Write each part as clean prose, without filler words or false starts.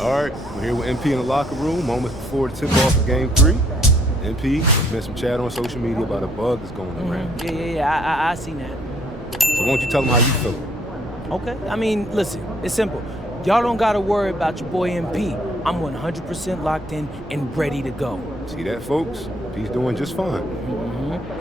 All right, we're here with MP in the locker room, moments before the tip-off of Game 3. MP, there's been some chat on social media about a bug that's going around. I seen that. So why don't you tell them how you feel? Okay, I mean, listen, it's simple. Y'all don't gotta worry about your boy MP. I'm 100% locked in and ready to go. See that, folks? MP's doing just fine.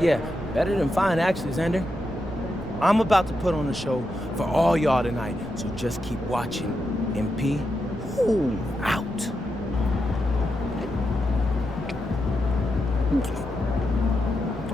Yeah, better than fine, actually, Xander. I'm about to put on a show for all y'all tonight, so just keep watching. MP, out.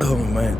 Oh, man.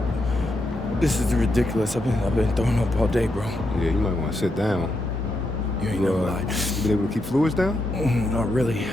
This is ridiculous. I've been throwing up all day, bro. Yeah, you might want to sit down. You ain't never lied. You been able to keep fluids down? Not really.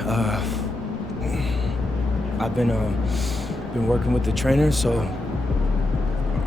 I've been working with the trainer, so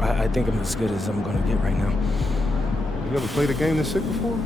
I think I'm as good as I'm gonna get right now. You ever played a game this sick before?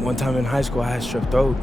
One time in high school, I had strep throat.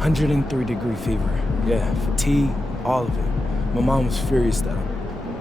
103-degree fever. Yeah, fatigue, all of it. My mom was furious that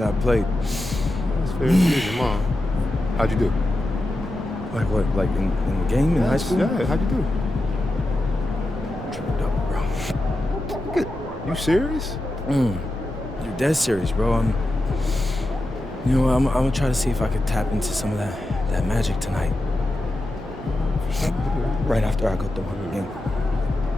I played. That's fair. Here's your mom. How'd you do? Like what? Like in the game in high school? Yeah, how'd you do? Tripped up, bro. Good. You serious? You're dead serious, bro. I'm gonna try to see if I could tap into some of that magic tonight. Right after I go through my game.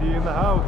He in the house.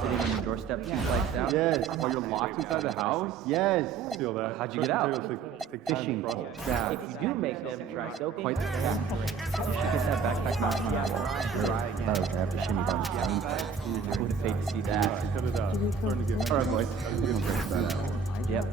Sitting on your doorstep 2 flights down? Yes. While you're locked inside the house? Yes. Feel that. How'd you get out? Fishing pole. Yeah. If you do make them try soaking, Quite the path. You should get that backpack mounted on your wall. I thought I was gonna have to shimmy down the plane. I would have paid to see that. Cut it out. Starting to get. All right, boys. We're gonna check that out. Yep.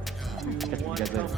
Catch you guys later.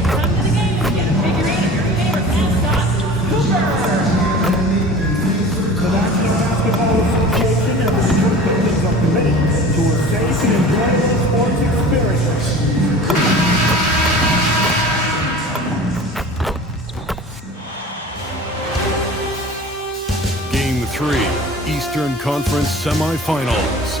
Eastern Conference semifinals.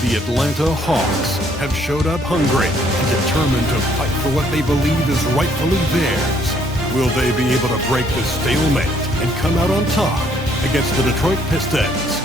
The Atlanta Hawks have showed up hungry and determined to fight for what they believe is rightfully theirs. Will they be able to break the stalemate and come out on top against the Detroit Pistons?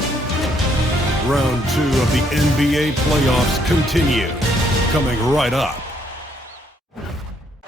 Round 2 of the NBA playoffs continue, coming right up.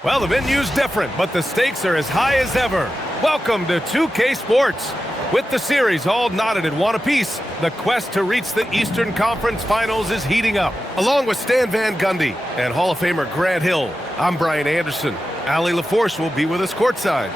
Well, the venue's different, but the stakes are as high as ever. Welcome to 2K Sports. With the series all knotted at one apiece, the quest to reach the Eastern Conference Finals is heating up. Along with Stan Van Gundy and Hall of Famer Grant Hill, I'm Brian Anderson. Allie LaForce will be with us courtside.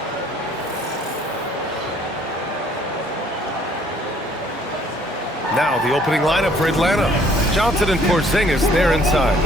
Now the opening lineup for Atlanta. Johnson and Porzingis, they're inside.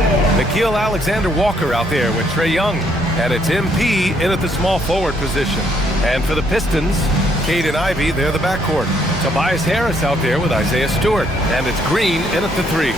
Nickeil Alexander-Walker out there with Trae Young. And it's MP in at the small forward position. And for the Pistons, Cade and Ivy, they're the backcourt. Tobias Harris out there with Isaiah Stewart. And it's Green in at the 3.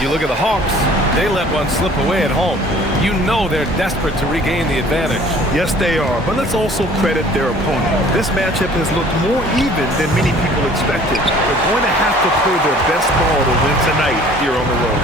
You look at the Hawks, they let one slip away at home. You know they're desperate to regain the advantage. Yes, they are, but let's also credit their opponent. This matchup has looked more even than many people expected. They're going to have to play their best ball to win tonight here on the road.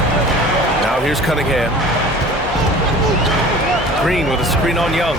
Now here's Cunningham. Green with a screen on Young.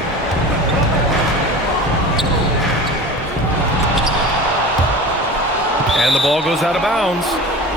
And the ball goes out of bounds.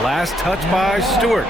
Last touch by Stewart.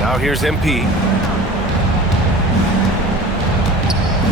Now here's MP.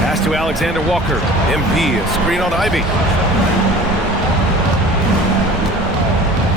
Pass to Alexander Walker. MP, a screen on Ivy.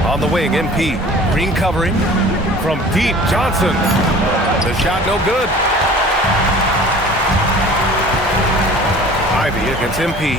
On the wing, MP. Green covering. From deep, Johnson. The shot no good. Ivy against MP.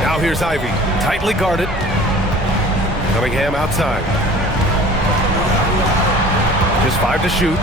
Now here's Ivy. Tightly guarded. Cunningham outside. Just 5 to shoot.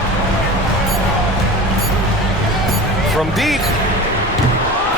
From deep.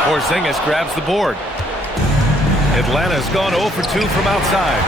Porzingis grabs the board. Atlanta's gone 0 for 2 from outside.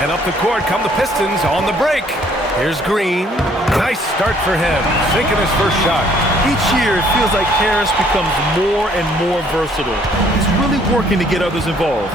And up the court come the Pistons on the break. Here's Green. Nice start for him. Sinking his first shot. Each year, it feels like Harris becomes more and more versatile. He's really working to get others involved.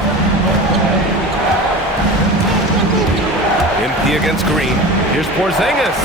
MP against Green. Here's Porzingis.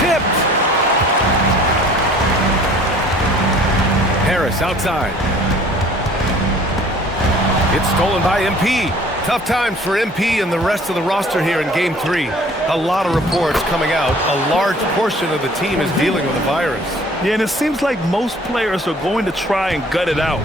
Tipped. Harris outside. It's stolen by MP. Tough times for MP and the rest of the roster here in Game 3. A lot of reports coming out. A large portion of the team is dealing with the virus. Yeah, and it seems like most players are going to try and gut it out.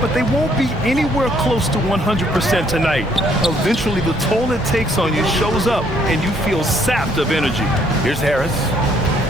But they won't be anywhere close to 100% tonight. Eventually, the toll it takes on you shows up, and you feel sapped of energy. Here's Harris.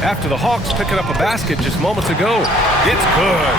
After the Hawks picking up a basket just moments ago. It's good.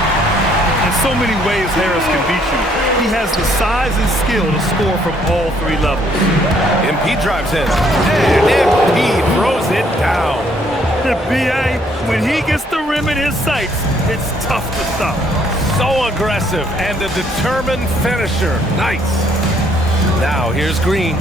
In so many ways, Harris can beat you. He has the size and skill to score from all 3 levels. MP drives in. And MP throws it down. The BA, when he gets the rim in his sights, it's tough to stop. So aggressive and a determined finisher. Nice. Now here's Green.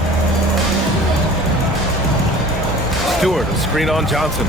Stewart, a screen on Johnson.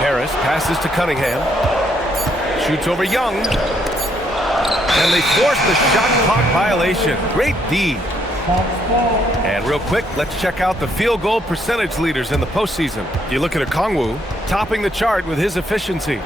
Harris passes to Cunningham. Shoots over Young. And they force the shot clock violation. Great D. And real quick, let's check out the field goal percentage leaders in the postseason. You look at Okongwu, topping the chart with his efficiency.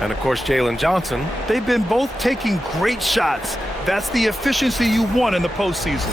And of course, Jalen Johnson. They've been both taking great shots. That's the efficiency you want in the postseason.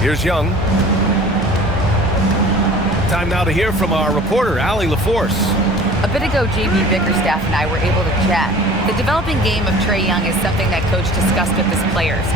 Here's Young. Time now to hear from our reporter, Allie LaForce. A bit ago, JB Bickerstaff and I were able to chat. The developing game of Trae Young is something that Coach discussed with his players.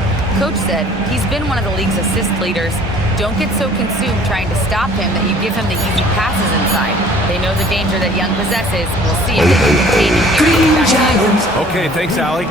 Coach said he's been one of the league's assist leaders. Don't get so consumed trying to stop him that you give him the easy passes inside. They know the danger that Young possesses. We'll see if they can contain him. Okay, thanks, Allie.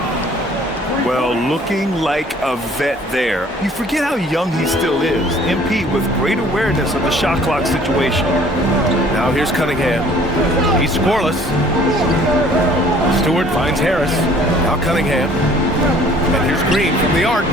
Well, looking like a vet there. You forget how young he still is. MP with great awareness of the shot clock situation. Now here's Cunningham. He's scoreless. Stewart finds Harris. Now Cunningham. And here's Green from the arc.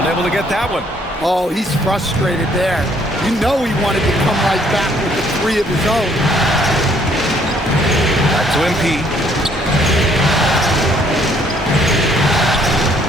Unable to get that one. Oh, he's frustrated there. You know he wanted to come right back with the 3 of his own. Back to MP.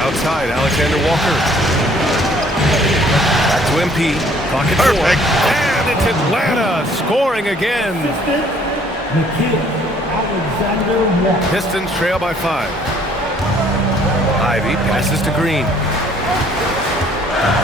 Outside, Alexander Walker. Back to MP. Clock at 4. And it's Atlanta scoring again. Pistons trail by 5. Ivy passes to Green.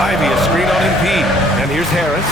Ivy a screen on MP. And here's Harris.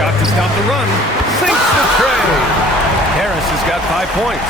Shot to stop the run. Sinks the tray. Harris has got 5 points.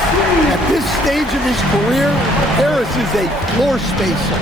At this stage of his career, Harris is a floor spacer.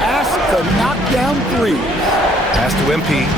Asked to knock down 3s. Pass to MP.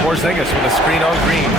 Porzingis with a screen on Green.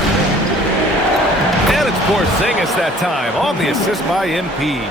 And it's Porzingis that time on the assist by MP.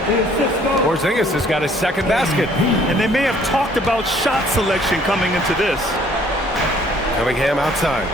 Porzingis has got his 2nd basket. And they may have talked about shot selection coming into this. Cunningham outside.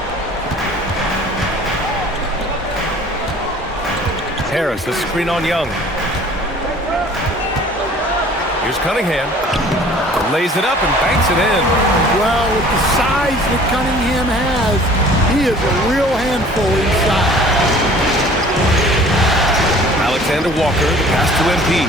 Harris, a screen on Young. Here's Cunningham. Lays it up and banks it in. Well, with the size that Cunningham has, he is a real handful inside. Alexander Walker, the pass to MP.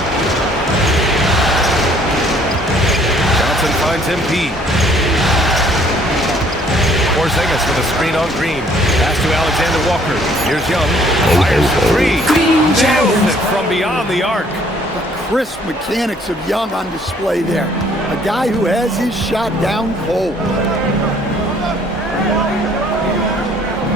Johnson finds MP. Porzingis with a screen on Green. Pass to Alexander Walker. Here's Young. Fires the three. Nails it from beyond the arc. The crisp mechanics of Young on display there. A guy who has his shot down cold.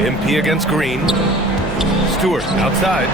MP against Green. Stewart outside.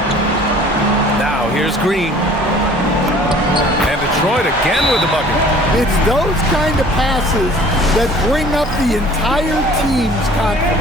Now here's Green. And Detroit again with the bucket. It's those kind of passes that bring up the entire team's confidence.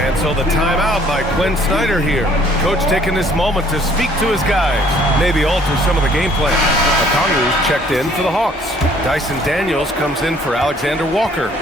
And so the timeout by Quinn Snyder here. Coach taking this moment to speak to his guys. Maybe alter some of the game plan. Okongwu's checked in for the Hawks. Dyson Daniels comes in for Alexander Walker.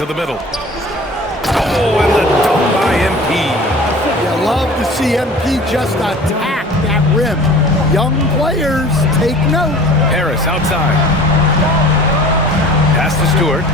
To the middle. Oh, and the dunk by MP. You love to see MP just attack that rim. Young players, take note. Harris outside. Pass to Stewart.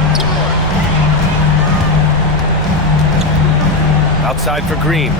Outside for Green.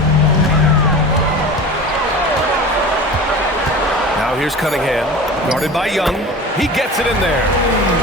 Now here's Cunningham. Guarded by Young. He gets it in there.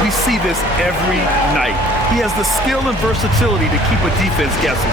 We see this every night. He has the skill and versatility to keep a defense guessing.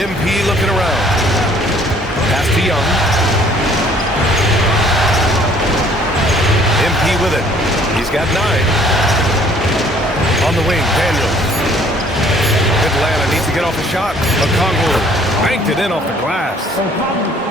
MP looking around. Pass to Young. MP with it. He's got 9. On the wing, Daniels. Atlanta needs to get off the shot. Okongwu banked it in off the glass.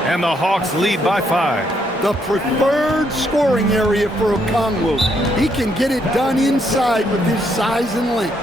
And the Hawks lead by 5. The preferred scoring area for Okongwu. He can get it done inside with his size and length.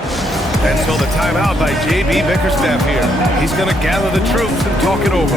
And so the timeout by J.B. Bickerstaff here. He's going to gather the troops and talk it over.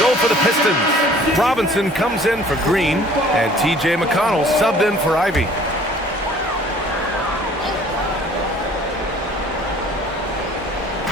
Goal for the Pistons. Robinson comes in for Green, and T.J. McConnell subbed in for Ivy.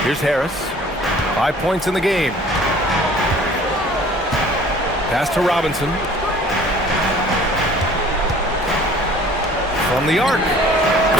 Here's Harris. 5 points in the game. Pass to Robinson. From the arc.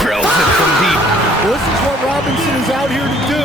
Drills it from deep. This is what Robinson is out here to do.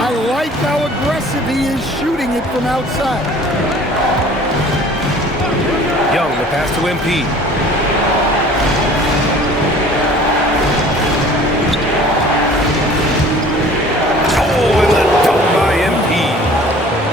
I like how aggressive he is shooting it from outside. Young, the pass to MP. Oh, and the dunk by MP.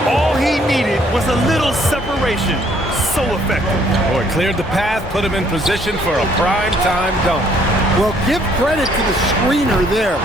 All he needed was a little separation. So effective. Boy, cleared the path, put him in position for a prime-time dunk. Well, give credit to the screener there.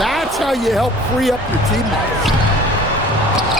That's how you help free up your teammates.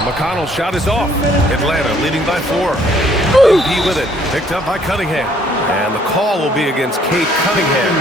McConnell's shot is off. Atlanta leading by 4. MP with it. Picked up by Cunningham. And the call will be against Cade Cunningham.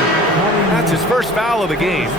That's his first foul of the game.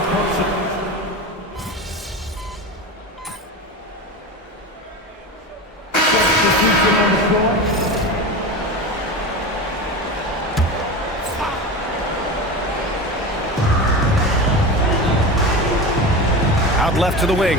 Out left to the wing.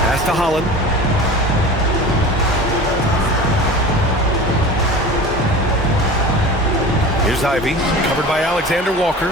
Pass to Holland. Here's Ivy, covered by Alexander Walker.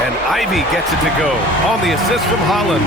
And Ivy gets it to go on the assist from Holland.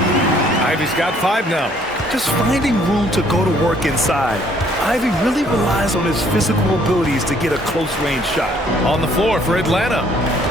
Ivy's got 5 now. Just finding room to go to work inside. Ivy really relies on his physical abilities to get a close-range shot. On the floor for Atlanta.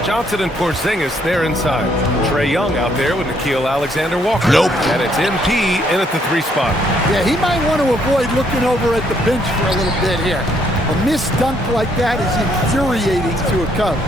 Johnson and Porzingis, they're inside. Trae Young out there with Nickeil Alexander-Walker. Nope. And it's MP in at the 3 spot. Yeah, he might want to avoid looking over at the bench for a little bit here. A missed dunk like that is infuriating to a coach.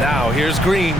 Now here's Green.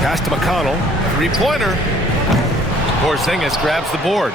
Pass to McConnell. 3-pointer. Porzingis grabs the board.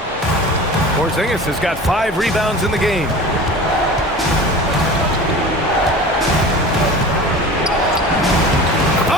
Porzingis has got 5 rebounds in the game.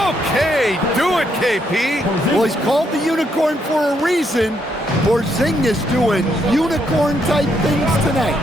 Okay, do it, KP. Well, he's called the unicorn for a reason. Porzingis doing unicorn-type things tonight.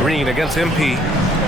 Green against MP.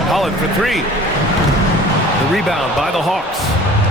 Holland for 3. The rebound by the Hawks.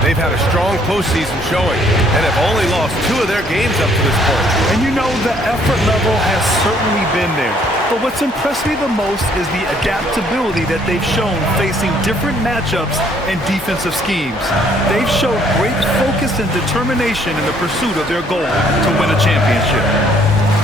They've had a strong postseason showing and have only lost 2 of their games up to this point. And you know, the effort level has certainly been there. But what's impressed me the most is the adaptability that they've shown facing different matchups and defensive schemes. They've showed great focus and determination in the pursuit of their goal to win a championship.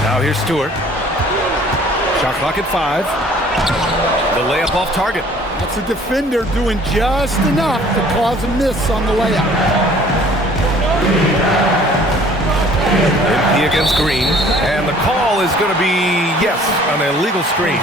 Now here's Stewart. Shot clock at 5. The layup off target. That's a defender doing just enough to cause a miss on the layup. MP against Green, and the call is going to be, yes, an illegal screen.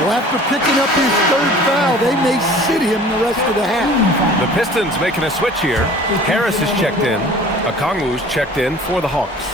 Well, after picking up his 3rd foul, they may sit him the rest of the half. The Pistons making a switch here. Harris is checked in. Okongwu's checked in for the Hawks.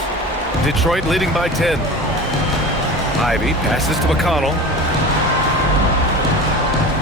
Detroit leading by 10. Ivy passes to McConnell.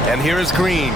And here is Green.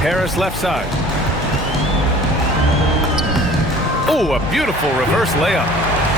Harris left side. Oh, a beautiful reverse layup.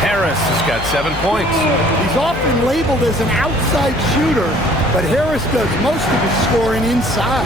Harris has got 7 points. He's often labeled as an outside shooter, but Harris does most of his scoring inside.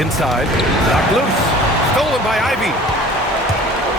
Inside, knocked loose. Stolen by Ivy.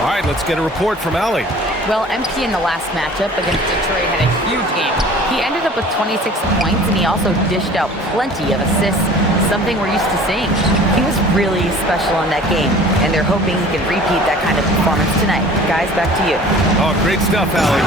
All right, let's get a report from Allie. Well, MP in the last matchup against Detroit had a huge game. He ended up with 26 points, and he also dished out plenty of assists, something we're used to seeing. He was really special in that game, and they're hoping he can repeat that kind of performance tonight. Guys, back to you. Oh, great stuff, Allie.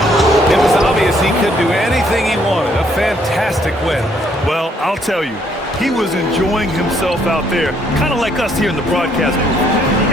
It was obvious he could do anything he wanted. A fantastic win. Well, I'll tell you, he was enjoying himself out there, kind of like us here in the broadcast booth.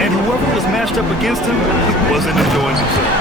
And whoever was matched up against him wasn't enjoying himself.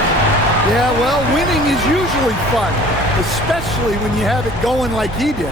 Yeah, well, winning is usually fun, especially when you have it going like he did.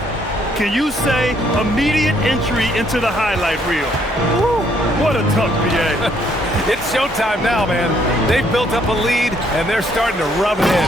Can you say immediate entry into the highlight reel? Woo, what a tuck, BA. It's showtime now, man. They've built up a lead, and they're starting to rub it in.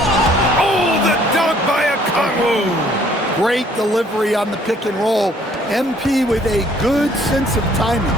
Oh, the dunk by Okongwu. Great delivery on the pick and roll. MP with a good sense of timing.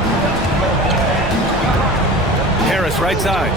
Harris right side.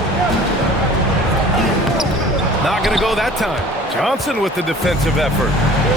Not going to go that time. Johnson with the defensive effort.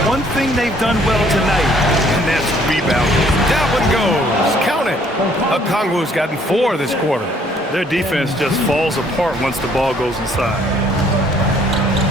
One thing they've done well tonight, and that's rebounding. That one goes. Count it. Okongwu's gotten 4 this quarter. Their defense just falls apart once the ball goes inside.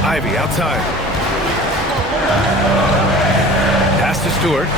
Ivy outside. Pass to Stewart.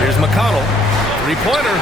Here's McConnell. 3-pointer.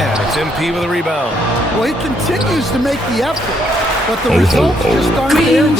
And it's MP with a rebound. Well, he continues to make the effort, but the results just aren't there.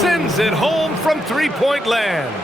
Sends it home from 3-point land.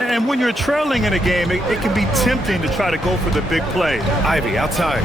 And when you're trailing in a game, it can be tempting to try to go for the big play. Ivy outside.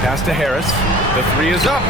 Pass to Harris. The 3 is up.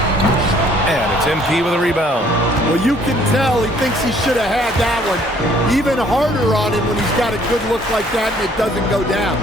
And it's MP with a rebound. Well, you can tell he thinks he should have had that one. Even harder on him when he's got a good look like that and it doesn't go down.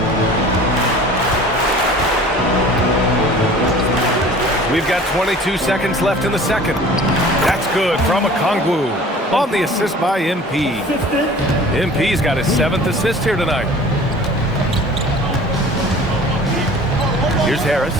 We've got 22 seconds left in the second. That's good from Okongwu on the assist by MP. MP's got his 7th assist here tonight. Here's Harris.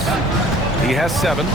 He has 7.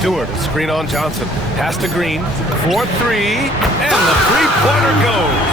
Stewart, a screen on Johnson. Pass to Green. 4-3, and the 3-pointer goes.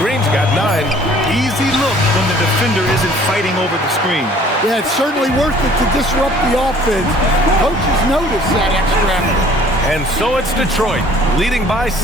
Green's got 9. Easy look when the defender isn't fighting over the screen. Yeah, it's certainly worth it to disrupt the offense. Coaches notice that extra effort. And so it's Detroit, leading by 6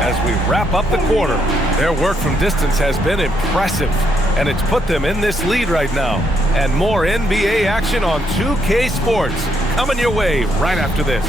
as we wrap up the quarter. Their work from distance has been impressive, and it's put them in this lead right now. And more NBA action on 2K Sports coming your way right after this.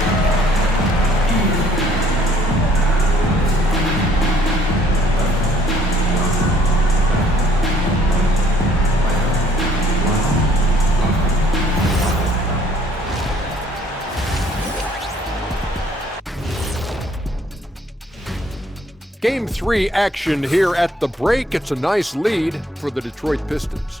Game 3 action here at the break. It's a nice lead for the Detroit Pistons.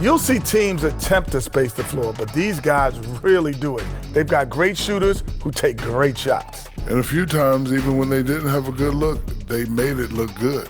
You'll see teams attempt to space the floor, but these guys really do it. They've got great shooters who take great shots. And a few times, even when they didn't have a good look, they made it look good.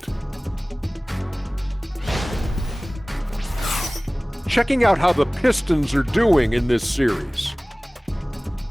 checking out how the Pistons are doing in this series.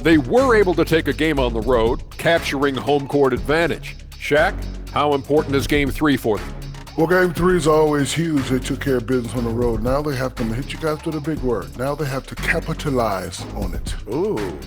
They were able to take a game on the road, capturing home court advantage. Shaq, how important is Game 3 for them? Well, Game 3 is always huge. They took care of business on the road. Now they have to hit you guys with a big word. Now they have to capitalize on it. Ooh.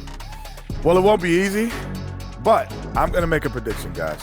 Well, it won't be easy, but I'm going to make a prediction, guys.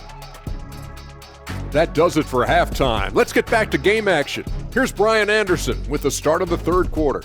That does it for halftime. Let's get back to game action. Here's Brian Anderson with the start of the third quarter.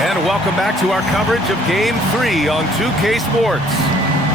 And welcome back to our coverage of Game 3 on 2K Sports.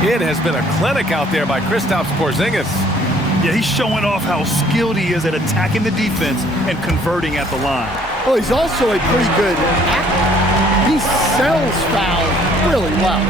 It has been a clinic out there by Kristaps Porzingis. Yeah, he's showing off how skilled he is at attacking the defense and converting at the line. Well, he's also a pretty good actor. He sells fouls really well.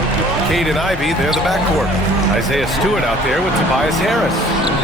Cade and Ivy, they're the backcourt. Isaiah Stewart out there with Tobias Harris.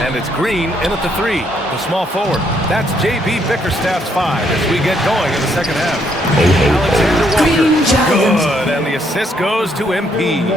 And it's Green in at the 3, the small forward. That's J.B. Bickerstaff's 5 as we get going in the second half. Alexander Walker, good, and the assist goes to MP.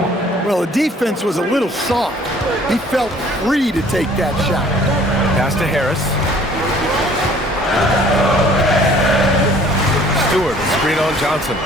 Well, the defense was a little soft. He felt free to take that shot. Pass to Harris. Stewart, screen on Johnson.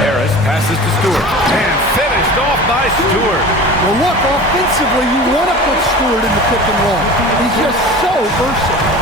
Harris passes to Stewart. And finished off by Stewart. Well, look, offensively, you want to put Stewart in the pick and roll. He's just so versatile.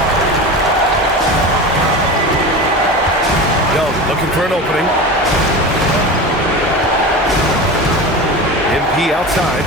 Young looking for an opening. MP outside.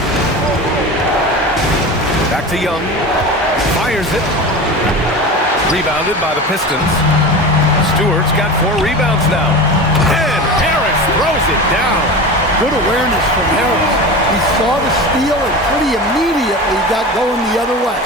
Back to Young. Fires it. Rebounded by the Pistons. Stewart's got 4 rebounds now. And Harris throws it down. Good awareness from Harris. He saw the steal and pretty immediately got going the other way.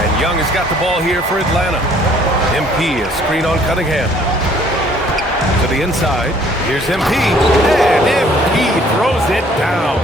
And Young has got the ball here for Atlanta. MP, a screen on Cunningham. To the inside. Here's MP. And MP throws it down.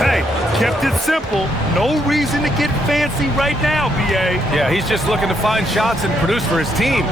Hey, kept it simple. No reason to get fancy right now, B.A. Yeah, he's just looking to find shots and produce for his team.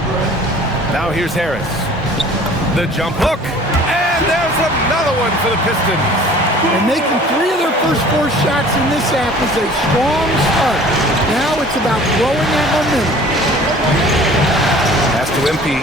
Now here's Harris. The jump hook. And there's another one for the Pistons. And making 3 of their first 4 shots in this half is a strong start. Now it's about growing that momentum. Pass to MP.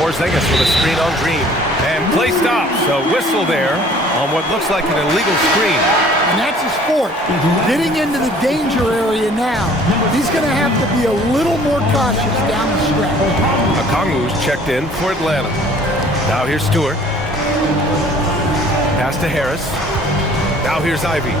Porzingis with a screen on Green. And play stops. A whistle there on what looks like an illegal screen. And that's his 4th. Getting into the danger area now. He's going to have to be a little more cautious down the stretch. Okongwu's checked in for Atlanta. Now here's Stewart. Pass to Harris. Now here's Ivy.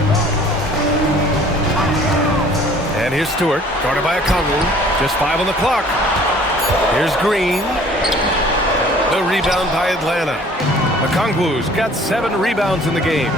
And here's Stewart, guarded by Okongwu. Just 5 on the clock. Here's Green. The rebound by Atlanta. Okongwu's got 7 rebounds in the game.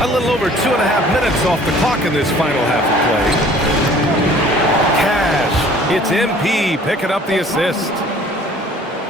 A little over 2.5 minutes off the clock in this final half of play. Cash, it's MP picking up the assist.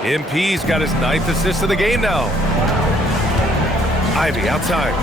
MP's got his 9th assist of the game now. Ivy outside.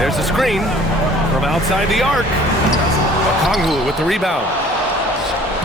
There's a screen from outside the arc. Okongwu with the rebound.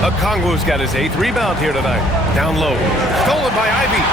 Okongwu's got his 8th rebound here tonight. Down low. Stolen by Ivy.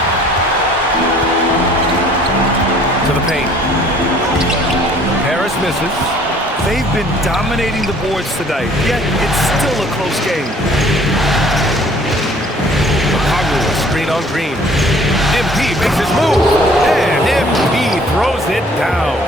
To the paint. Harris misses. They've been dominating the boards tonight, yet it's still a close game. Okongwu, a screen on Green. MP makes his move. And MP throws it down.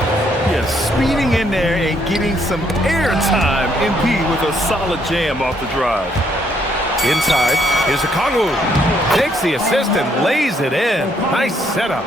Yeah, speeding in there and getting some airtime. MP with a solid jam off the drive. Inside, here's Okongwu. Takes the assist and lays it in. Nice setup.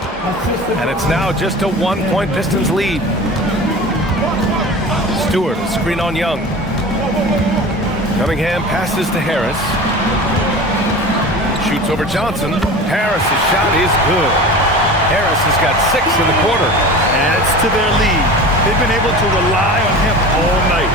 And it's now just a 1-point Pistons lead. Stewart, screen on Young. Cunningham passes to Harris. Shoots over Johnson. Harris's shot is good. Harris has got 6 in the quarter. Adds to their lead. They've been able to rely on him all night.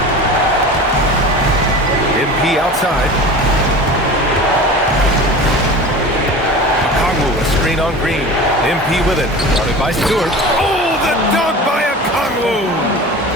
MP outside. Okongwu, a screen on Green. MP with it. Started by Stewart. Oh, the dunk by Okongwu.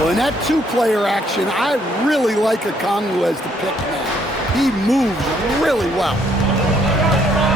Well, in that two-player action, I really like Okongwu as the pick man. He moves really well.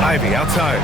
Ivy outside.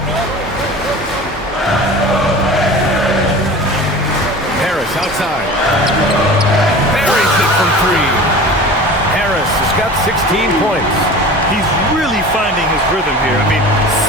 Harris outside. Buries it from 3. Harris has got 16 points. He's really finding his rhythm here. I mean,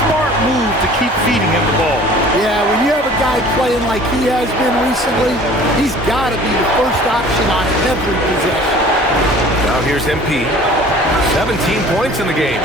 smart move to keep feeding him the ball. Yeah, when you have a guy playing like he has been recently, he's got to be the first option on every possession. Now here's MP. 17 points in the game.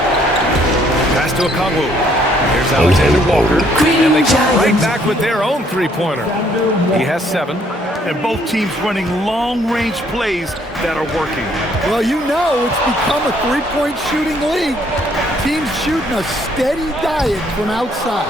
Pass to Okongwu. Here's Alexander Walker. And they come right back with their own three-pointer. He has 7. And both teams running long-range plays that are working. Well, you know it's become a three-point shooting league. Teams shooting a steady diet from outside.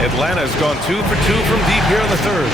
Atlanta's gone 2 for 2 from deep here in the third.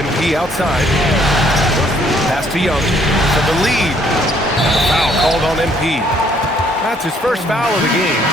MP outside. Pass to Young for the lead. And the foul called on MP. That's his first foul of the game.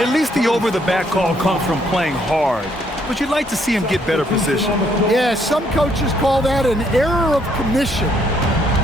At least the over-the-back call comes from playing hard. But you'd like to see him get better position. Yeah, some coaches call that an error of commission.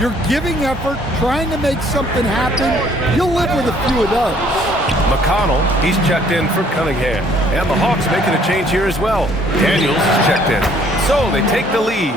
You're giving effort, trying to make something happen. You'll live with a few of those. McConnell, he's checked in for Cunningham. And the Hawks making a change here as well. Daniels is checked in. So they take the lead.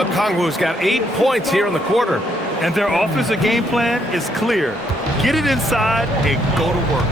Okongwu's got 8 points here in the quarter. And their offensive game plan is clear. Get it inside and go to work.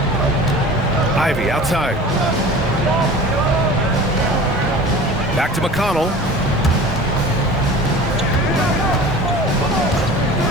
Ivy outside. Back to McConnell.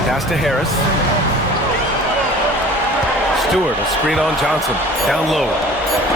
Pass to Harris. Stewart will screen on Johnson. Down low.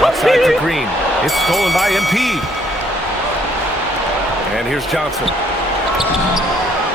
Outside for Green. It's stolen by MP. And here's Johnson.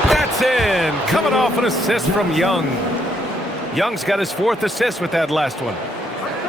That's in. Coming off an assist from Young. Young's got his 4th assist with that last one.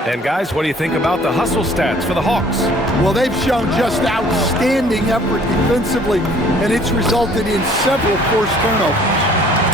And guys, what do you think about the hustle stats for the Hawks? Well, they've shown just outstanding effort defensively, and it's resulted in several forced turnovers.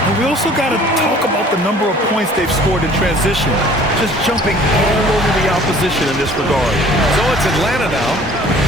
And we also got to talk about the number of points they've scored in transition, just jumping all over the opposition in this regard. So it's Atlanta now,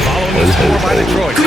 following the score by Detroit.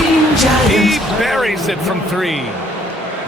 He buries it from 3.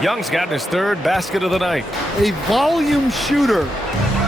Young's gotten his 3rd basket of the night. A volume shooter.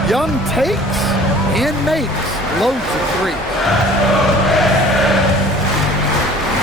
Young takes and makes loads of 3.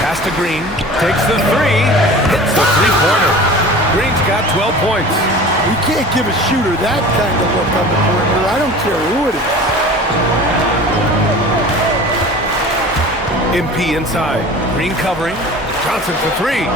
Pass to Green, takes the 3, hits the 3-pointer. Green's got 12 points. You can't give a shooter that kind of look on the perimeter. I don't care who it is. MP inside, Green covering, Johnson for 3.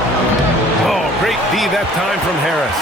Oh, great D that time from Harris.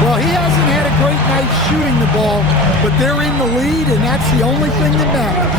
Well, he hasn't had a great night shooting the ball, but they're in the lead, and that's the only thing that matters.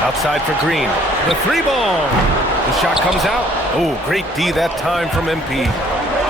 Outside for Green. The 3-ball. The shot comes out. Oh, great D that time from MP.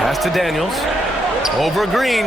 Pass to Daniels. Over Green.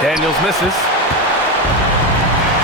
Daniels misses.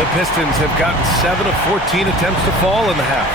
The Pistons have gotten 7 of 14 attempts to fall in the half.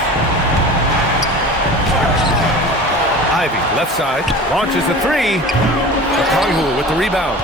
Ivy, left side, launches a 3. Okongwu with the rebound.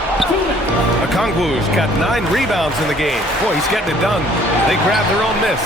Okongwu's got 9 rebounds in the game. Boy, he's getting it done. They grab their own miss.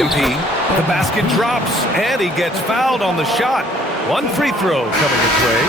MP, the basket drops, and he gets fouled on the shot. 1 free throw coming his way.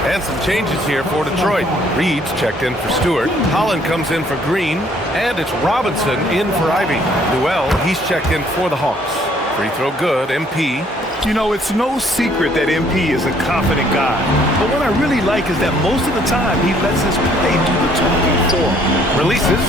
And some changes here for Detroit. Reed's checked in for Stewart. Holland comes in for Green. And it's Robinson in for Ivy. Newell, he's checked in for the Hawks. Free throw good, MP. You know, it's no secret that MP is a confident guy. But what I really like is that most of the time he lets his play do the talking for him. Releases.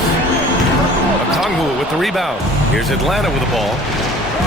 Okongwu with the rebound. Here's Atlanta with the ball.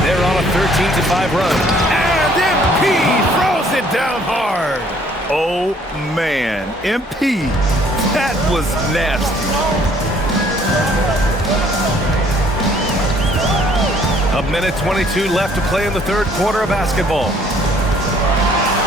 They're on a 13-5 run. And MP throws it down hard. Oh, man. MP, that was nasty. A minute 22 left to play in the third quarter of basketball.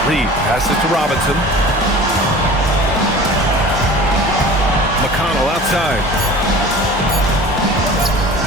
Reed passes to Robinson. McConnell outside.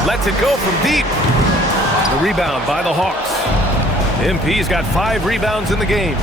Lets it go from deep. The rebound by the Hawks. MP's got 5 rebounds in the game.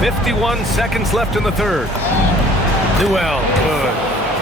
51 seconds left in the third. Newell, good.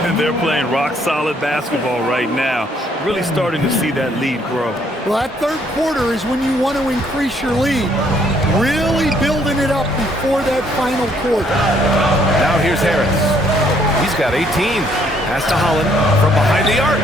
And they're playing rock-solid basketball right now. Really starting to see that lead grow. Well, that third quarter is when you want to increase your lead. Really building it up before that final quarter. Now here's Harris. He's got 18. Pass to Holland from behind the arc.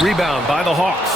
The rebound by the Hawks.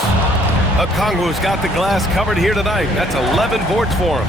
Okongwu's got the glass covered here tonight. That's 11 boards for him.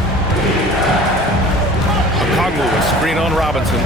Okongwu, a screen on Robinson.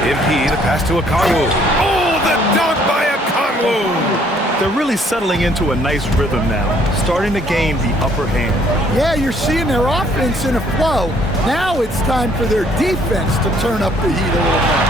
MP, the pass to Okongwu. Oh, the dunk by Okongwu! They're really settling into a nice rhythm now, starting to gain the upper hand. Yeah, you're seeing their offense in a flow. Now it's time for their defense to turn up the heat a little more.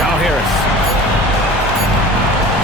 Now Harris.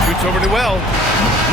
Shoots over Newell.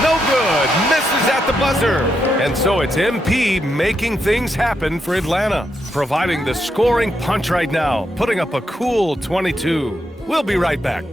No good. Misses at the buzzer. And so it's MP making things happen for Atlanta, providing the scoring punch right now, putting up a cool 22. We'll be right back.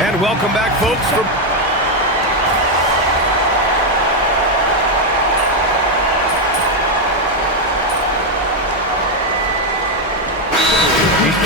And welcome back, folks, from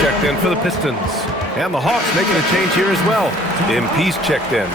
checked in for the Pistons. And the Hawks making a change here as well. MP's checked in.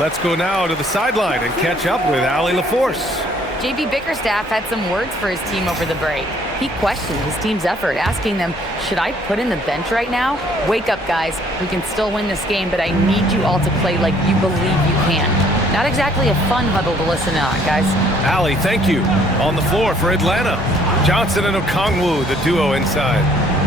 Let's go now to the sideline and catch up with Allie LaForce. JB Bickerstaff had some words for his team over the break. He questioned his team's effort, asking them, should I put in the bench right now? Wake up, guys. We can still win this game, but I need you all to play like you believe you can. Not exactly a fun huddle to listen on, guys. Allie, thank you. On the floor for Atlanta. Johnson and Okongwu, the duo inside.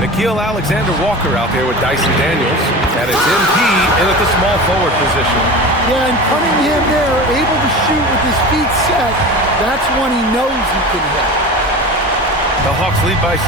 Nickeil Alexander-Walker out there with Dyson Daniels. And it's MP in at the small forward position. Yeah, and Cunningham there, able to shoot with his feet set. That's when he knows he can hit. The Hawks lead by 6.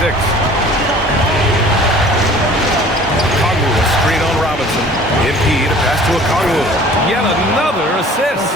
Okongwu, a screen on Robinson. MP to pass to Okongwu. Yet another assist.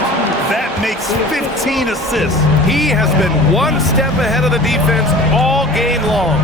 That makes 15 assists. He has been one step ahead of the defense all game long.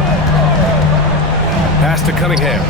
Pass to Cunningham.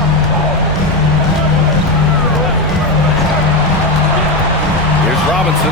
Here's Robinson.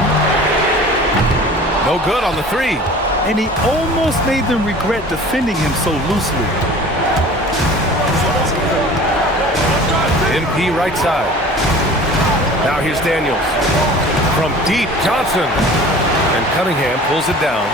No good on the 3. And he almost made them regret defending him so loosely. MP right side. Now here's Daniels. From deep, Johnson. And Cunningham pulls it down.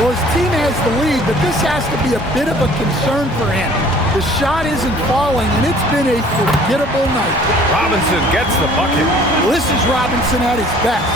Well, his team has the lead, but this has to be a bit of a concern for him. The shot isn't falling, and it's been a forgettable night. Robinson gets the bucket. Well, this is Robinson at his best.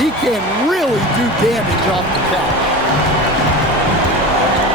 He can really do damage off the catch.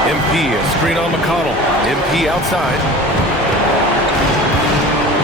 MP, a screen on McConnell. MP outside.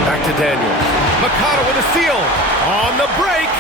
Back to Daniels. McConnell with a steal. On the break.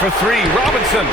For 3, Robinson.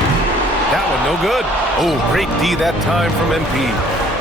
That one no good. Oh, great D that time from MP.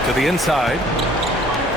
To the inside.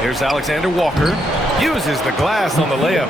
Here's Alexander-Walker. Uses the glass on the layup.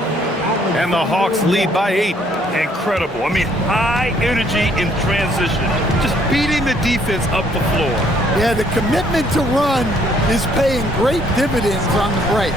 And the Hawks lead by 8. Incredible. I mean, high energy in transition. Just beating the defense up the floor. Yeah, the commitment to run is paying great dividends on the break.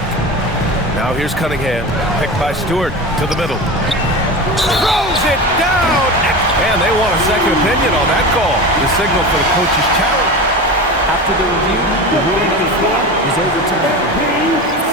Now here's Cunningham. Picked by Stewart to the middle. Throws it down! And they want a second opinion on that call. The signal for the coach's challenge. After the review, the ruling on the floor is overturned.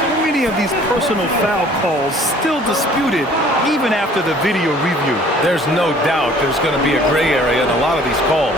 So many of these personal foul calls still disputed even after the video review. There's no doubt there's going to be a gray area in a lot of these calls.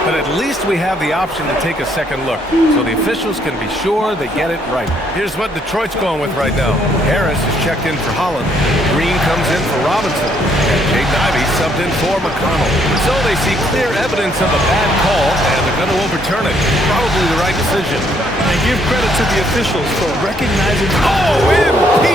But at least we have the option to take a second look, so the officials can be sure they get it right. Here's what Detroit's going with right now. Harris is checked in for Holland. Green comes in for Robinson. And Jake Ivey subbed in for McConnell. So they see clear evidence of a bad call, and they're going to overturn it. Probably the right decision. And give credit to the officials for recognizing... Oh, MP!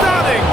Stunning!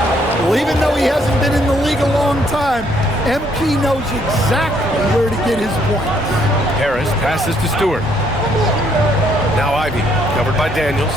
Well, even though he hasn't been in the league a long time, MP knows exactly where to get his points. Harris passes to Stewart. Now Ivey, covered by Daniels.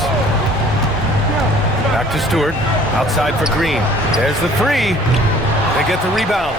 Back to Stewart, outside for Green. There's the 3. They get the rebound.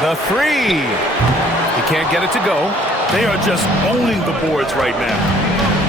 The 3. He can't get it to go. They are just owning the boards right now.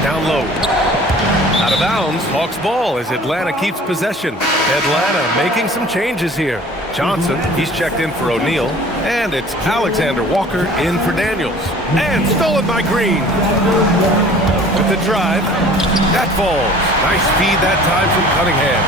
Down low. Out of bounds, Hawks ball as Atlanta keeps possession. Atlanta making some changes here. Johnson, he's checked in for O'Neal, and it's Alexander Walker in for Daniels. And stolen by Green. With the drive, that falls. Nice feed that time from Cunningham.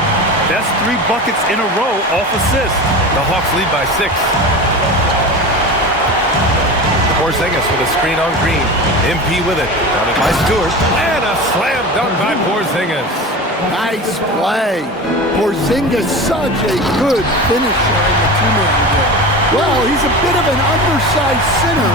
That's 3 buckets in a row off assist. The Hawks lead by 6. Porzingis with a screen on Green. MP with it. Down by Stewart. And a slam dunk by Porzingis. Nice play. Porzingis, such a good finisher in the two-man game. Well, he's a bit of an undersized center.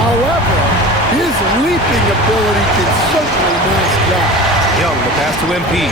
However, his leaping ability can certainly mask that. Young, the pass to MP.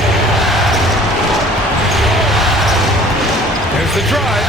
There's the drive.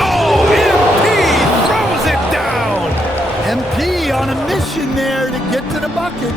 Oh, MP throws it down. MP on a mission there to get to the bucket.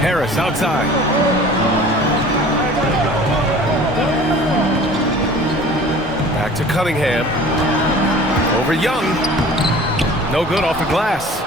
Harris outside. Back to Cunningham. Over Young. No good off the glass.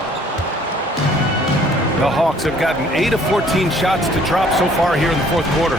The Hawks have gotten 8 of 14 shots to drop so far here in the fourth quarter.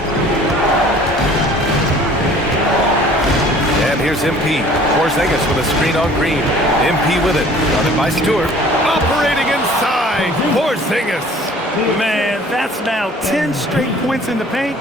And here's MP. Porzingis with a screen on Green. MP with it. Got it by Stewart. Operating inside. Porzingis. Man, that's now 10 straight points in the paint.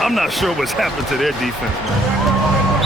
I'm not sure what's happened to their defense, man.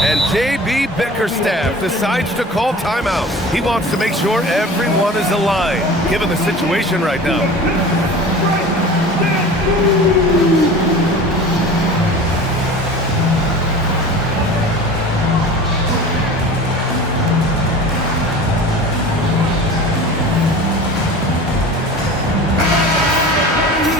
And J.B. Bickerstaff decides to call timeout. He wants to make sure everyone is aligned, given the situation right now.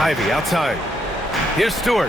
Ivy outside. Here's Stewart.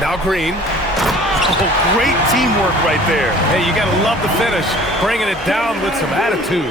Now Green. Oh, great teamwork right there. Hey, you gotta love the finish. Bringing it down with some attitude.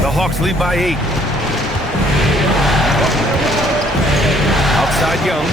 The Hawks lead by 8. Outside Young.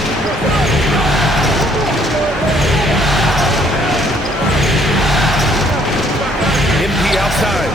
MP outside.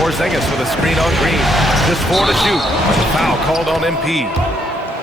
Porzingis with a screen on Green. Just 4 to shoot. The foul called on MP.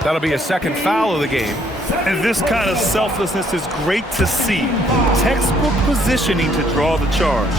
That'll be a second foul of the game. And this kind of selflessness is great to see. Textbook positioning to draw the charge.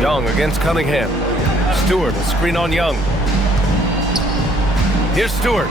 Young against Cunningham. Stewart will screen on Young. Here's Stewart.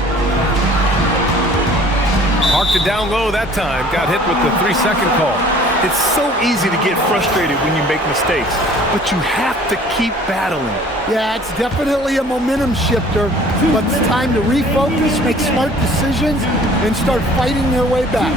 Parked it down low that time. Got hit with the 3-second call. It's so easy to get frustrated when you make mistakes, but you have to keep battling. Yeah, it's definitely a momentum shifter, but it's time to refocus, make smart decisions, and start fighting their way back.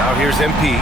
Now here's MP.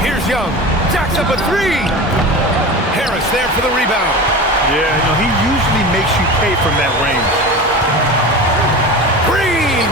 Here's Young. Jacks up a 3. Harris there for the rebound. Yeah, he usually makes you pay from that range. Green!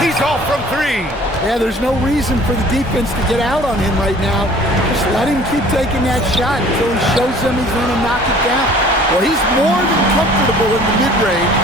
He's off from 3. Yeah, there's no reason for the defense to get out on him right now. Just let him keep taking that shot until he shows them he's going to knock it down. Well, he's more than comfortable in the mid-range,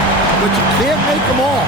but you can't make them all.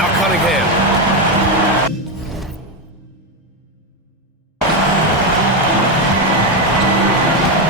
Now Cunningham.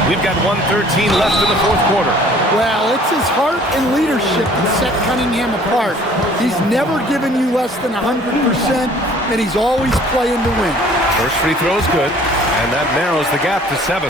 We've got 1:13 left in the fourth quarter. Well, it's his heart and leadership that set Cunningham apart. He's never given you less than 100%, and he's always playing to win. First free throw is good, and that narrows the gap to 7.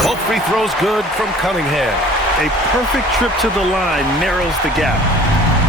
Both free throws good from Cunningham. A perfect trip to the line narrows the gap.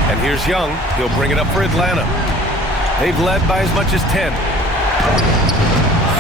And here's Young. He'll bring it up for Atlanta. They've led by as much as 10.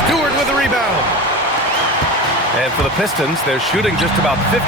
Stewart with the rebound. And for the Pistons, they're shooting just about 57%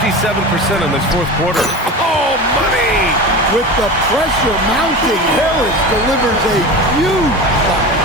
in this fourth quarter. Oh, money! With the pressure mounting, Harris delivers a huge bucket.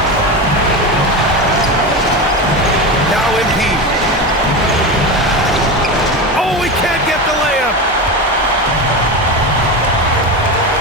Now MP. Oh, he can't get the layup.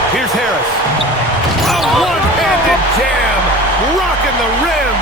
Here's Harris. A one-handed jam, rocking the rim.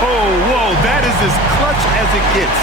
Whoa, that is as clutch as it gets.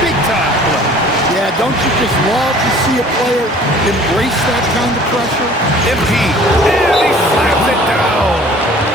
Big time play. Yeah, don't you just love to see a player embrace that kind of pressure? MP, and he slams it down.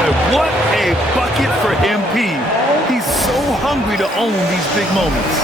And what a bucket for MP. He's so hungry to own these big moments.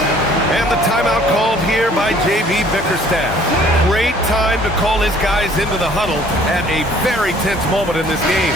And the timeout called here by JB Bickerstaff. Great time to call his guys into the huddle at a very tense moment in this game.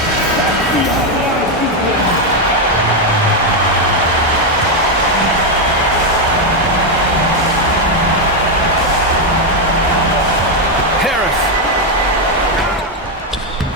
Harris.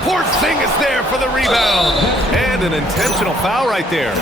Porzingis there for the rebound. And an intentional foul right there.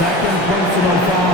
Second personal foul.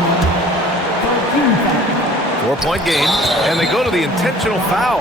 4-point game, and they go to the intentional foul.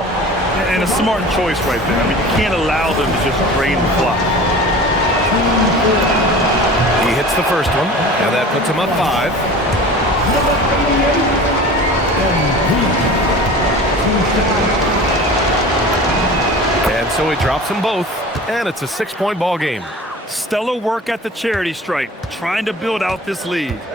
And a smart choice right there. I mean, you can't allow them to just drain the clock. He hits the first one, and that puts him up 5. And so he drops them both, and it's a 6-point ball game. Stellar work at the charity stripe, trying to build out this lead.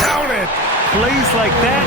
Count it! Plays like that,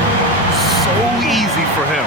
so easy for him.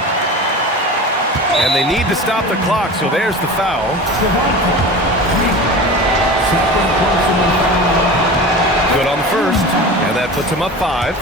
And they need to stop the clock, so there's the foul. Good on the first, and that puts him up 5.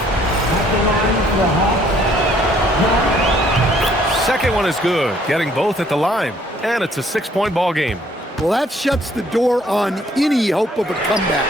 Second one is good, getting both at the line, and it's a 6-point ball game. Well, that shuts the door on any hope of a comeback.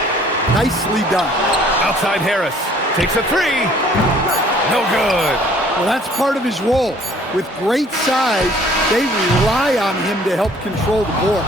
Nicely done. Outside Harris, takes a 3. No good. Well, that's part of his role. With great size, they rely on him to help control the board.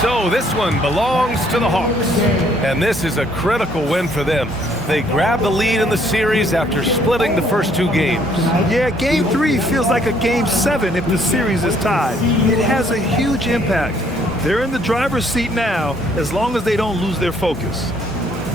So this one belongs to the Hawks, and this is a critical win for them. They grab the lead in the series after splitting the first 2 games. Yeah, Game 3 feels like a Game 7 if the series is tied. It has a huge impact. They're in the driver's seat now, as long as they don't lose their focus.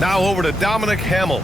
Now over to Dominic Hamill.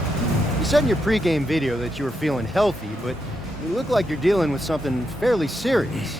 You said in your pregame video that you were feeling healthy, but you look like you're dealing with something fairly serious.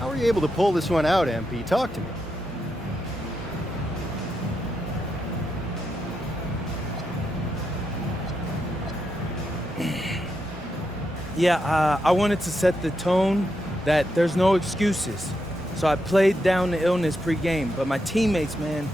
How were you able to pull this one out, MP? Talk to me. Yeah, I wanted to set the tone that there's no excuses. So I played down the illness pre-game, but my teammates, man,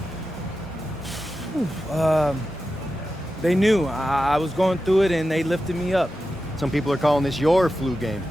they knew I was going through it and they lifted me up. Some people are calling this your flu game.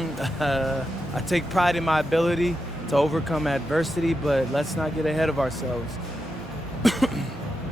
I take pride in my ability to overcome adversity, but let's not get ahead of ourselves.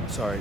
Sorry.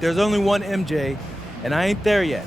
There's only one MJ, and I ain't there yet.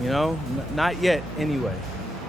You know, not yet anyway.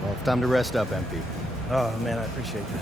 Well, it's time to rest up, MP. Oh, man, I appreciate that.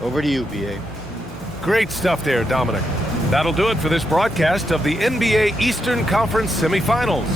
Over to you, BA. Great stuff there, Dominic. That'll do it for this broadcast of the NBA Eastern Conference semifinals.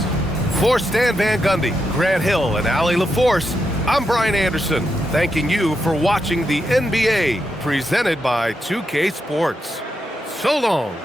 For Stan Van Gundy, Grant Hill, and Allie LaForce, I'm Brian Anderson, thanking you for watching the NBA, presented by 2K Sports. So long.